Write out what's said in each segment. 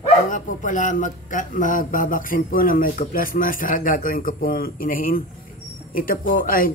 Ako nga po pala magbabaksin po ng Mycoplasma sa gagawin ko pong inahin. Ito po ay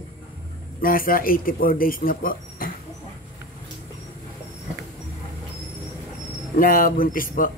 nasa 84 days na po na buntis po.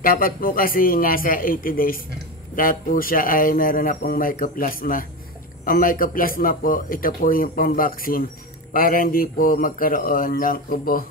Dapat po kasi nasa 80 days. Dapat po siya ay meron na pong Mycoplasma. Ang Mycoplasma po, ito po yung pang-vaccine para hindi po magkaroon ng ubo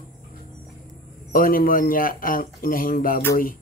o pneumonia ang inahing baboy.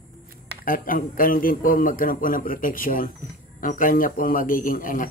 At ang kanin din po magkaroon po ng protection ang kanya pong magiging anak.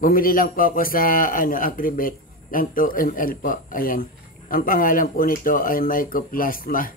Bumili lang po ako sa Agribet ng 2 ml po. Ayan. Ang pangalan po nito ay Mycoplasma.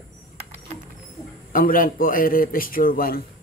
Ang brand po ay Repesture 1.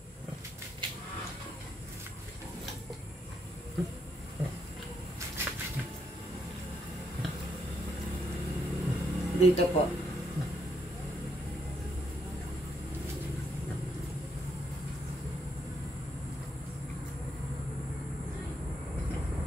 Dito po.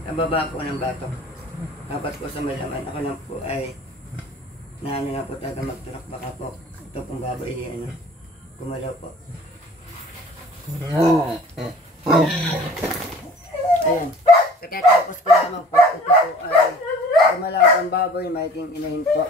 Ang baba po ng batok. Dapat po sa malaman. Ako lang po ay naano na po talaga magtulak. Baka po ito pong baboy kumalaw po. Ayan. Katatapos ko naman po. Ito po ay kumalaw ang baboy. Magiging inahin po.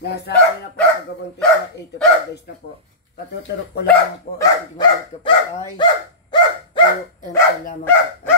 Nasa akin na po, pagkabuntis na 84 days na po. Katuturok ko lamang po, ang tingnan ko po ay 2 ml lamang po.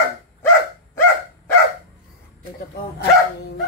Ito po ang aking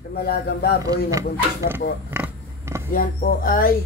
dumalagang baboy na buntis na po. Yan po ay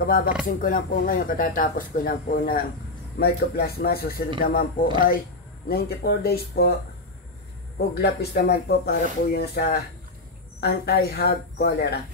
kababaksin ko lang po ngayon, katatapos ko lang po ng Mycoplasma. Susunod naman po ay 94 days po. Puglapis naman po para po yun sa anti-hog cholera.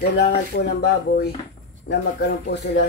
Kailangan po ng baboy na magkaroon po sila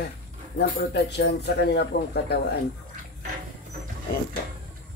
ng protection sa kanila pong katawan. Ayan po.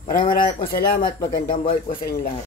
Maraming pong salamat. Magandang buhay po sa inyo lahat.